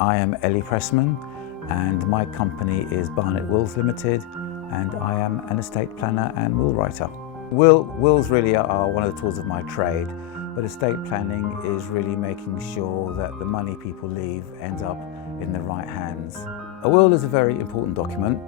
I am Eli Pressman and my company is Barnet Wills Limited, and I am an estate planner and will writer. Wills really are one of the tools of my trade, but estate planning is really making sure that the money people leave ends up in the right hands. A will is a very important document,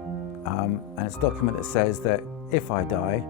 and it's a document that says that if I die,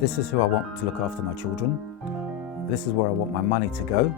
this is who I want to look after my children, this is where I want my money to go,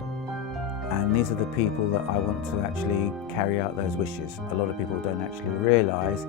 and these are the people that I want to actually carry out those wishes. A lot of people don't actually realise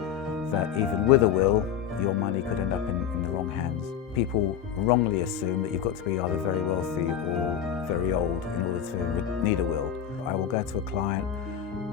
that even with a will, your money could end up in the wrong hands. People wrongly assume that you've got to be either very wealthy or very old in order to need a will. I will go to a client,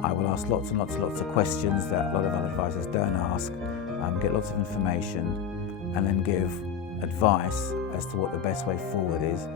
I will ask lots and lots of questions that a lot of other advisors don't ask, get lots of information, and then give advice as to what the best way forward is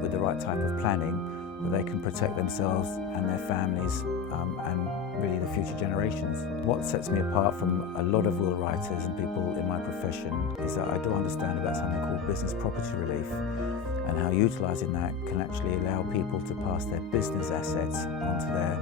with the right type of planning, that they can protect themselves and their families and really the future generations. What sets me apart from a lot of will writers and people in my profession is that I do understand about something called business property relief, and how utilising that can actually allow people to pass their business assets onto their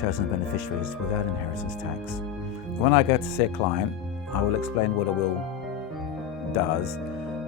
chosen beneficiaries without inheritance tax. When I go to see a client, I will explain what a will does,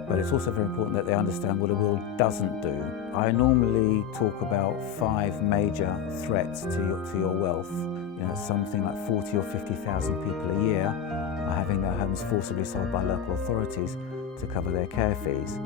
but it's also very important that they understand what a will doesn't do. I normally talk about 5 major threats to your wealth. You know, something like 40 or 50,000 people a year are having their homes forcibly sold by local authorities to cover their care fees.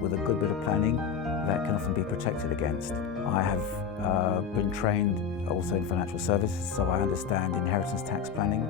With a good bit of planning, that can often be protected against. I have been trained also in financial services, so I understand inheritance tax planning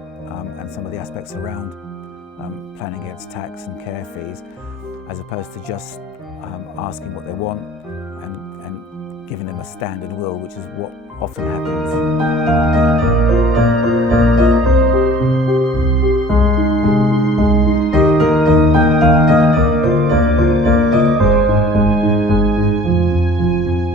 and some of the aspects around planning against tax and care fees, as opposed to just asking what they want and giving them a standard will, which is what often happens.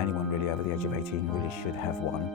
Anyone really over the age of 18 really should have one,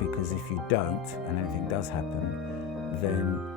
because if you don't and anything does happen, then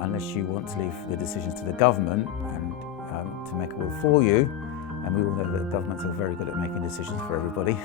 unless you want to leave the decisions to the government and to make a will for you, and we all know that governments are very good at making decisions for everybody,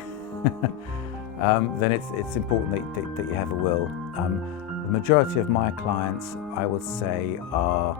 then it's important that you have a will. The majority of my clients, I would say, are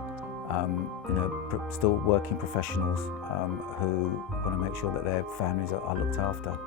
still working professionals who want to make sure that their families are looked after.